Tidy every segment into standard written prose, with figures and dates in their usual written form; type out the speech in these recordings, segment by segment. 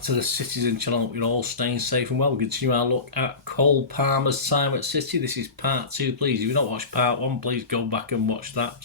back to the Citizen channel. You're all staying safe and well. We continue our look at Cole Palmer's time at City. This is part 2. Please, if you don't watch part 1, please go back and watch that.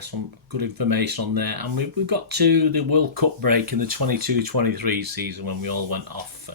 Some good information on there. And we've got to the World Cup break in the 22-23 season when we all went off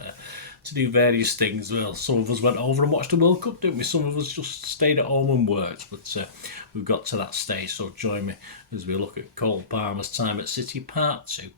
to do various things. Well, some of us went over and watched the World Cup, didn't we? Some of us just stayed at home and worked. But we've got to that stage, so join me as we look at Cole Palmer's time at City part 2.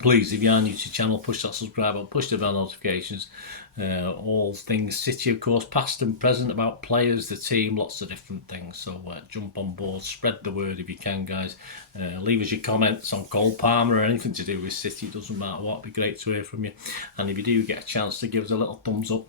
Please, if you are new to the channel, push that subscribe button, push the bell notifications. All things City, of course, past and present, about players, the team, lots of different things. So jump on board, spread the word if you can, guys. Leave us your comments on Cole Palmer or anything to do with City. It doesn't matter what, it'd be great to hear from you. And if you do get a chance to give us a little thumbs up,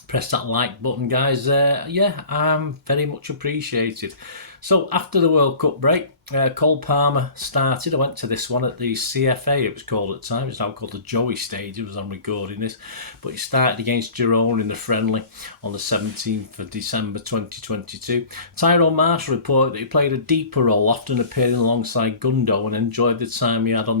press that like button, guys. I'm very much appreciated. So after the World Cup break, Cole Palmer started. I went to this one at the CFA, it was called at the time. It's now called the Joey Stadium as I'm recording this. But he started against Girona in the friendly on the 17th of December 2022. Tyrone Marshall reported that he played a deeper role, often appearing alongside Gundo, and enjoyed the time he had on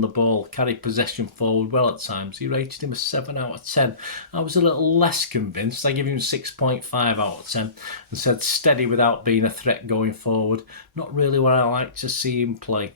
the ball. Carried possession forward well at times. He rated him a 7 out of 10. I was a little less convinced. I give him 6.5 out of 10 and said steady without being a threat going forward. Not really what I like to see him play.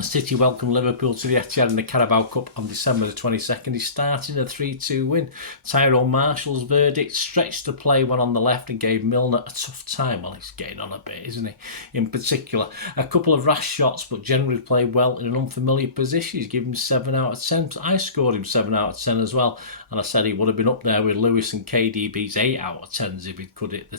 City welcomed Liverpool to the Etihad in the Carabao Cup on December the 22nd. He started a 3-2 win. Tyrone Marshall's verdict: stretched the play one on the left and gave Milner a tough time. Well, he's getting on a bit, isn't he? In particular, a couple of rash shots, but generally played well in an unfamiliar position. He's given him 7 out of 10. I scored him 7 out of 10 as well, and I said he would have been up there with Lewis and KDB's 8 out of 10s if he could hit the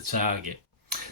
target.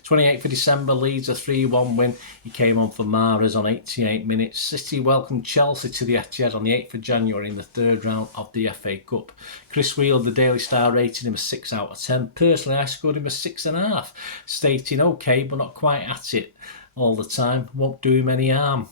28th of December, Leeds a 3-1 win. He came on for Mahrez on 88 minutes. City welcomed Chelsea to the Etihad on the 8th of January in the third round of the FA Cup. Chris Wheeler, the Daily Star, rated him a 6 out of 10. Personally, I scored him a 6.5, stating okay, but not quite at it all the time. Won't do him any harm.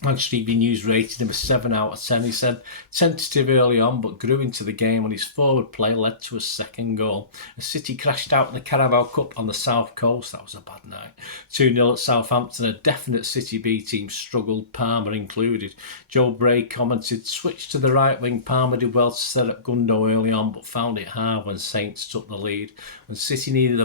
Manchester Evening News rated him a 7 out of 10. He said, tentative early on, but grew into the game when his forward play led to a second goal. As City crashed out in the Carabao Cup on the South Coast, that was a bad night. 2-0 at Southampton, a definite City B team struggled, Palmer included. Joe Bray commented, switched to the right wing. Palmer did well to set up Gundo early on, but found it hard when Saints took the lead. When City needed the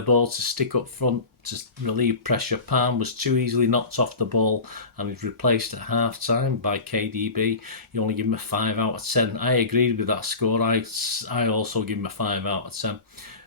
ball to stick up front to relieve pressure, Palm was too easily knocked off the ball and was replaced at half-time by KDB. He only gave him a 5 out of 10. I agreed with that score. I also give him a 5 out of 10.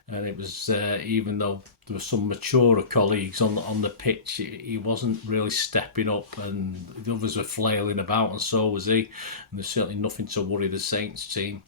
And it was, even though there were some maturer colleagues on the pitch, he wasn't really stepping up, and the others were flailing about, and so was he. And there's certainly nothing to worry the Saints team.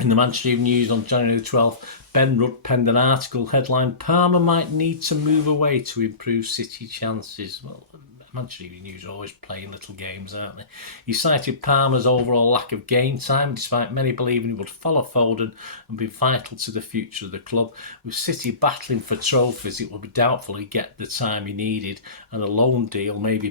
In the Manchester Evening News on January 12th, Ben Rudd penned an article headline, Palmer might need to move away to improve City chances. Well, Manchester Evening News are always playing little games, aren't they? He cited Palmer's overall lack of game time, despite many believing he would follow Foden and be vital to the future of the club. With City battling for trophies, it would be doubtful he'd get the time he needed, and a loan deal may be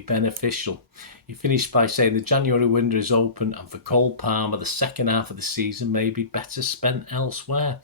beneficial. He finished by saying the January window is open, and for Cole Palmer, the second half of the season may be better spent elsewhere.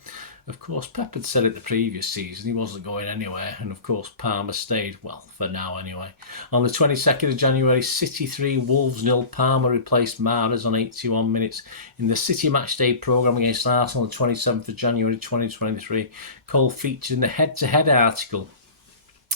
Of course, Pep had said it the previous season, he wasn't going anywhere, and of course Palmer stayed, well, for now anyway. On the 22nd of January, City 3, Wolves 0, Palmer replaced Mahrez on 81 minutes. In the City Matchday programme against Arsenal on the 27th of January 2023, Cole featured in the head-to-head article.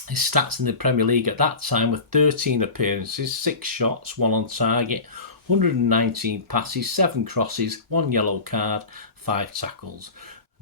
His stats in the Premier League at that time were 13 appearances, 6 shots, 1 on target, 119 passes, 7 crosses, 1 yellow card, 5 tackles.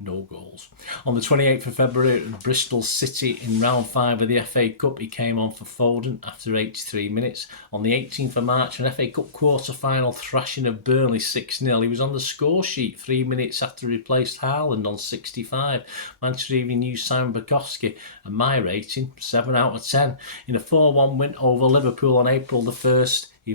No goals. On the 28th of February at Bristol City in round 5 of the FA Cup, he came on for Foden after 83 minutes. On the 18th of March, an FA Cup quarter-final thrashing of Burnley 6-0. He was on the score sheet 3 minutes after he replaced Haaland on 65. Manchester Evening News Simon Bukowski, and my rating, 7 out of 10. In a 4-1 win over Liverpool on April the 1st, he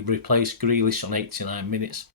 replaced Grealish on 89 minutes.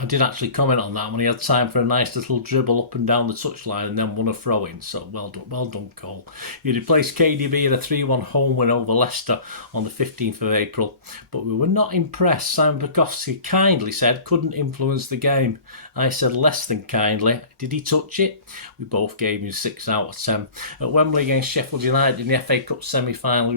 I did actually comment on that when he had time for a nice little dribble up and down the touchline and then won a throw-in. So well done, Cole. He replaced KDB in a 3-1 home win over Leicester on the 15th of April. But we were not impressed. Simon Bukowski kindly said couldn't influence the game. I said less than kindly. Did he touch it? We both gave him 6 out of 10. At Wembley against Sheffield United in the FA Cup semi-final, we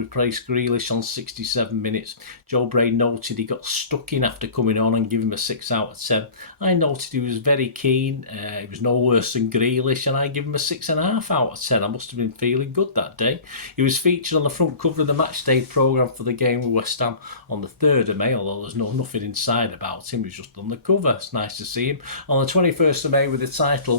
replaced Grealish on 67 minutes. Joe Bray noted he got stuck in after coming on and gave him a 6 out of 10. I noted he was very keen. He was no worse than Grealish, and I give him a 6.5 out of 10. I must have been feeling good that day. He was featured on the front cover of the matchday programme for the game with West Ham on the 3rd of May, although there's nothing inside about him. He was just on the cover. It's nice to see him. On the 21st of May with the title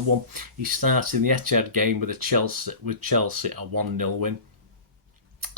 won, he started in the Etihad game with Chelsea a 1-0 win.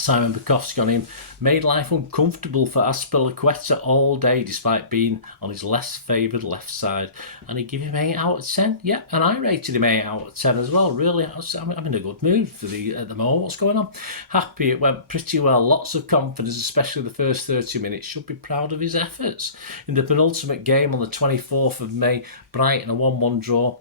Simon Bukowski on him made life uncomfortable for Azpilicueta all day despite being on his less favoured left side, and he gave him 8 out of 10. Yeah, and I rated him 8 out of 10 as well. Really, I'm in a good mood at the moment. What's going on? Happy it went pretty well. Lots of confidence, especially the first 30 minutes. Should be proud of his efforts. In the penultimate game on the 24th of May, Brighton a 1-1 draw.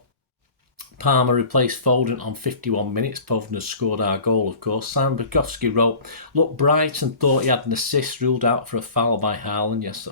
Palmer replaced Foden on 51 minutes. Foden has scored our goal, of course. Simon Bukowski wrote, look, Brighton thought he had an assist ruled out for a foul by Haaland. Yes,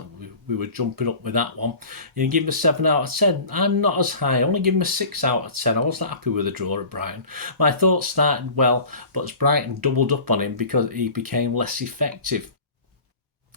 we were jumping up with that one. You give him a 7 out of 10. I'm not as high. I only give him a 6 out of 10. I wasn't happy with the draw at Brighton. My thoughts started well, but as Brighton doubled up on him because he became less effective.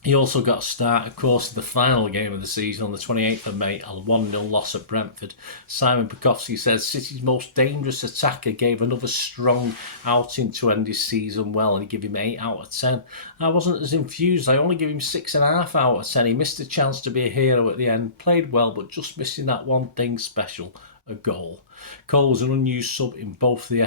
He also got a start, of course, in the final game of the season on the 28th of May, a 1-0 loss at Brentford. Simon Bukowski says City's most dangerous attacker gave another strong outing to end his season well, and he gave him 8 out of 10. I wasn't as infused. I only give him 6.5 out of 10. He missed a chance to be a hero at the end, played well, but just missing that one thing special, a goal. Cole was an unused sub in both the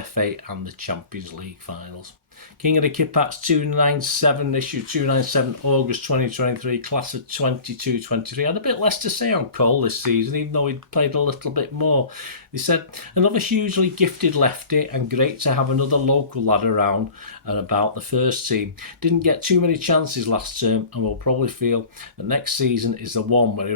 FA and the Champions League finals. King of the Kippax 297, issue 297, August 2023, class of 22-23. Had a bit less to say on Cole this season, even though he'd played a little bit more. He said, another hugely gifted lefty and great to have another local lad around and about the first team. Didn't get too many chances last term and will probably feel that next season is the one where he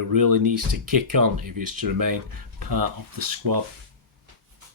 really needs to kick on if he's to remain part of the squad.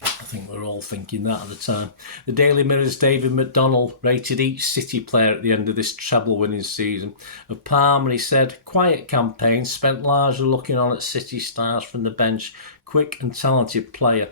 I think we're all thinking that at the time. The Daily Mirror's David McDonnell rated each City player at the end of this treble-winning season. Of Palmer, he said, quiet campaign, spent largely looking on at City stars from the bench. Quick and talented player.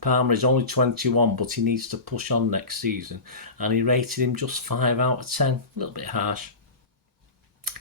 Palmer is only 21, but he needs to push on next season. And he rated him just 5 out of 10. A little bit harsh.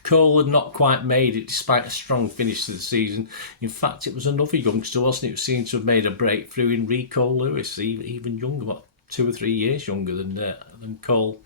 Cole had not quite made it despite a strong finish to the season. In fact, it was another youngster, wasn't it, who seemed to have made a breakthrough in Rico Lewis, even younger, what, 2 or 3 years younger than Cole.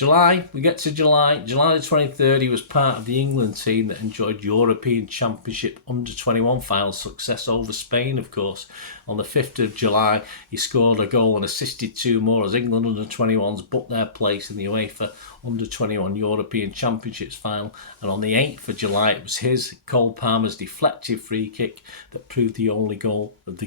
We get to July. July the 23rd, he was part of the England team that enjoyed European Championship under-21 final success over Spain, of course. On the 5th of July, he scored a goal and assisted 2 more as England under-21s booked their place in the UEFA under-21 European Championships final. And on the 8th of July, it was Cole Palmer's deflected free kick that proved the only goal of the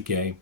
game.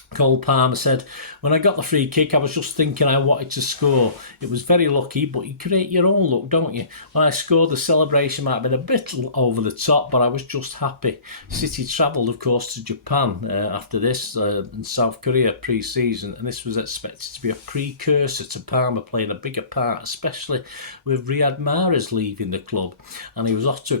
Cole Palmer said, when I got the free kick, I was just thinking I wanted to score. It was very lucky, but you create your own luck, don't you? When I scored, the celebration might have been a bit over the top, but I was just happy. City travelled, of course, to Japan after this and South Korea pre-season, and this was expected to be a precursor to Palmer playing a bigger part, especially with Riyad Mahrez leaving the club. And he was off to a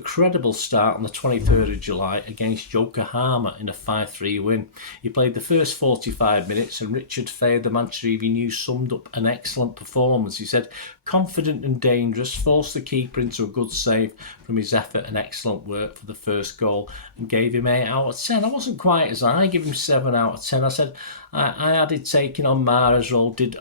credible start on the 23rd of July against Yokohama in a 5-3 win. He played the first 45 minutes, and Richard Fay, the Manchester Evening News, summed up an excellent performance. He said, confident and dangerous, forced the keeper into a good save from his effort and excellent work for the first goal, and gave him 8 out of 10. I wasn't quite as high, I give him 7 out of 10. I said, I added taking on Mara's role, did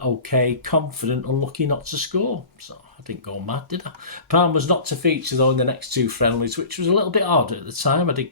okay, confident, unlucky not to score. So I didn't go mad, did I? Palmer was not to feature, though, in the next 2 friendlies, which was a little bit odd at the time. I did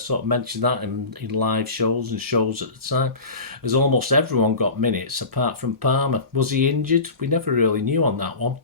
sort of mention that in live shows and shows at the time, as almost everyone got minutes apart from Palmer. Was he injured? We never really knew on that one.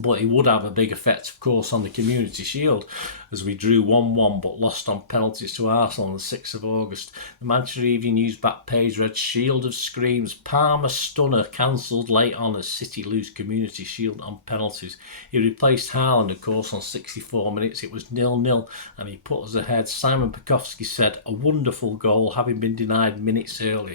But it would have a big effect, of course, on the Community Shield, as we drew 1-1 but lost on penalties to Arsenal on the 6th of August. The Manchester Evening News back page read, "Shield of Screams, Parma stunner cancelled late on as City lose Community Shield on penalties." He replaced Haaland, of course, on 64 minutes. It was 0-0 and he put us ahead. Simon Pekowski said, "A wonderful goal, having been denied minutes earlier."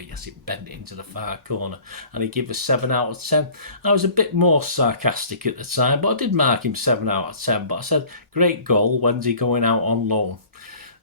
Yes, it bent it into the far corner. And he gave us 7 out of 10. I was a bit more sarcastic at the time, but I did mark him 7 out of 10. But I said, "Great goal, when's he going out on loan?"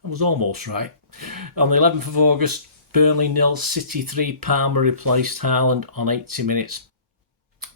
I was almost right. On the 11th of August, Burnley 0, City 3, Parma replaced Haaland on 80 minutes.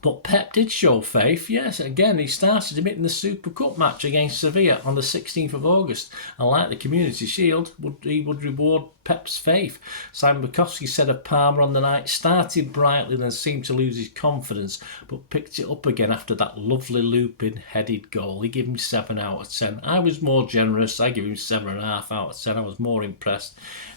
But Pep did show faith, yes. Again, he started him in the Super Cup match against Sevilla on the 16th of August. And like the Community Shield, he would reward Pep's faith. Simon Bukowski said of Parma on the night, "Started brightly, then seemed to lose his confidence, but picked it up again after that lovely looping headed goal." He gave him 7 out of 10. I was more generous. I gave him 7.5 out of 10. I was more impressed.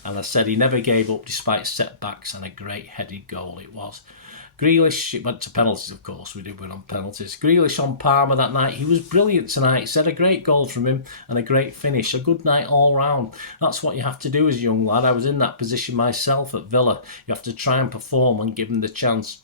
And I said he never gave up despite setbacks, and a great headed goal it was. Grealish, it went to penalties, of course. We did win on penalties. Grealish on Parma that night. He was brilliant tonight. He said a great goal from him and a great finish. A good night all round. That's what you have to do as a young lad. I was in that position myself at Villa. You have to try and perform and give him the chance.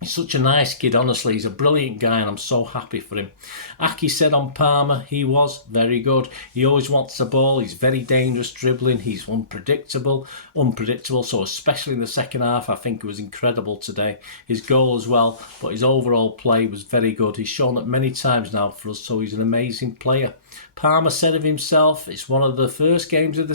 He's such a nice kid, honestly. He's a brilliant guy and I'm so happy for him. Aki said on Parma, he was very good. He always wants the ball. He's very dangerous dribbling. He's unpredictable, so especially in the second half, I think it was incredible today. His goal as well, but his overall play was very good. He's shown that many times now for us, so he's an amazing player. Parma said of himself, "It's one of the first games of the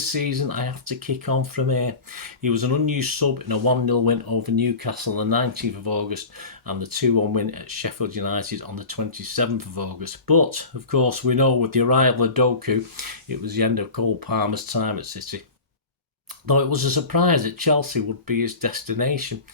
season. I have to kick on from here." He was an unused sub in a 1-0 win over Newcastle on the 19th of August and the 2-1 win at Sheffield United on the 27th of August. But, of course, we know with the arrival of Doku, it was the end of Cole Palmer's time at City. Though it was a surprise that Chelsea would be his destination.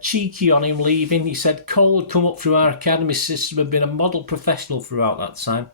Cheeky on him leaving, he said Cole had come up through our academy system and been a model professional throughout that time.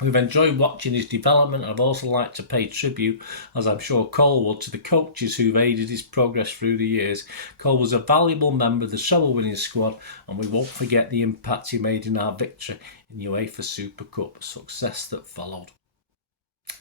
We've enjoyed watching his development, and I'd also like to pay tribute, as I'm sure Cole would, to the coaches who've aided his progress through the years. Cole was a valuable member of the treble-winning squad, and we won't forget the impact he made in our victory in UEFA Super Cup, a success that followed.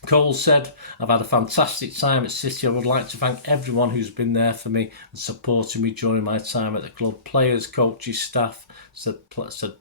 Cole said, "I've had a fantastic time at City. I would like to thank everyone who's been there for me and supported me during my time at the club. Players, coaches, staff," said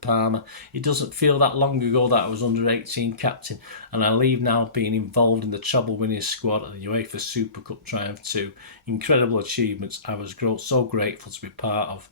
Parma. "It doesn't feel that long ago that I was under-18 captain, and I leave now being involved in the treble-winning squad at the UEFA Super Cup triumph too. Incredible achievements I was so grateful to be part of.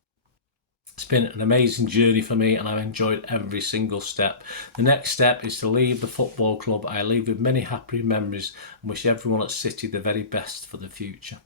It's been an amazing journey for me and I've enjoyed every single step. The next step is to leave the football club. I leave with many happy memories and wish everyone at City the very best for the future."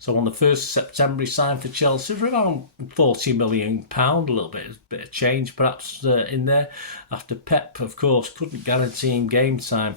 So on the 1st of September, he signed for Chelsea for around £40 million, a little bit of change perhaps in there, after Pep, of course, couldn't guarantee him game time.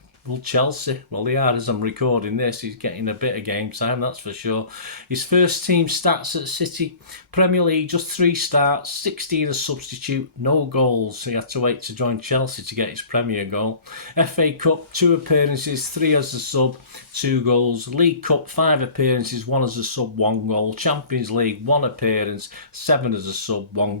Well, Chelsea, well, they are as I'm recording this. He's getting a bit of game time, that's for sure. His first team stats at City: Premier League, just 3 starts, 16 as substitute, no goals. He had to wait to join Chelsea to get his Premier goal. FA Cup, 2 appearances, 3 as a sub, 2 goals. League Cup, 5 appearances, 1 as a sub, 1 goal. Champions League, 1 appearance, 7 as a sub, 1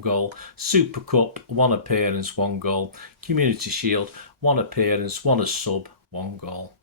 goal. Super Cup, 1 appearance, 1 goal. Community Shield, 1 appearance, 1 as sub, 1 goal.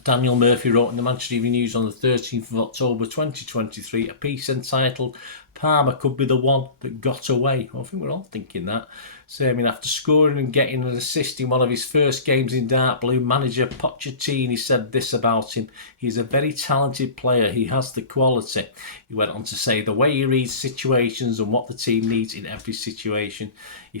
Daniel Murphy wrote in the Manchester Evening News on the 13th of October 2023 a piece entitled "Parma could be the one that got away." Well, I think we're all thinking that. Saying after scoring and getting an assist in one of his first games in dark blue, manager Pochettino said this about him: "He's a very talented player. He has the quality." He went on to say the way he reads situations and what the team needs in every situation. He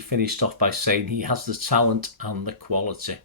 finished off by saying he has the talent and the quality.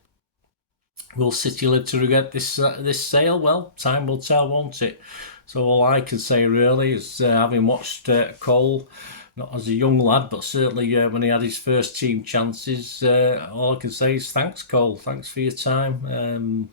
Will City live to regret this sale? Well, time will tell, won't it? So all I can say really is, having watched Cole, not as a young lad, but certainly when he had his first team chances, all I can say is thanks, Cole. Thanks for your time. And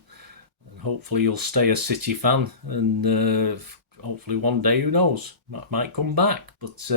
hopefully you'll stay a City fan, and hopefully one day, who knows, might come back. But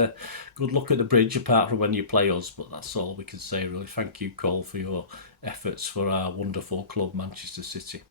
good luck at the bridge, apart from when you play us. But that's all we can say really. Thank you, Cole, for your efforts for our wonderful club, Manchester City.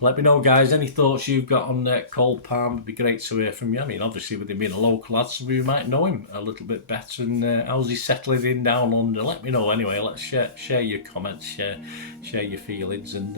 Let me know, guys, any thoughts you've got on Cole Palmer. It'd be great to hear from you. I mean, obviously, with him being a local lad, so we might know him a little bit better. And how's he settling in down under? Let me know anyway. Let's share your comments, share your feelings, and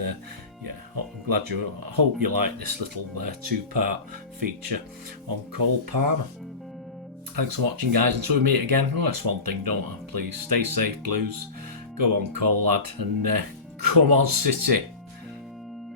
yeah, I'm glad I hope you like this little two-part feature on Cole Palmer. Thanks for watching, guys. Until we meet again, that's one thing, don't I? Please stay safe, Blues. Go on, Cole, lad, and come on, City.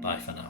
Bye for now.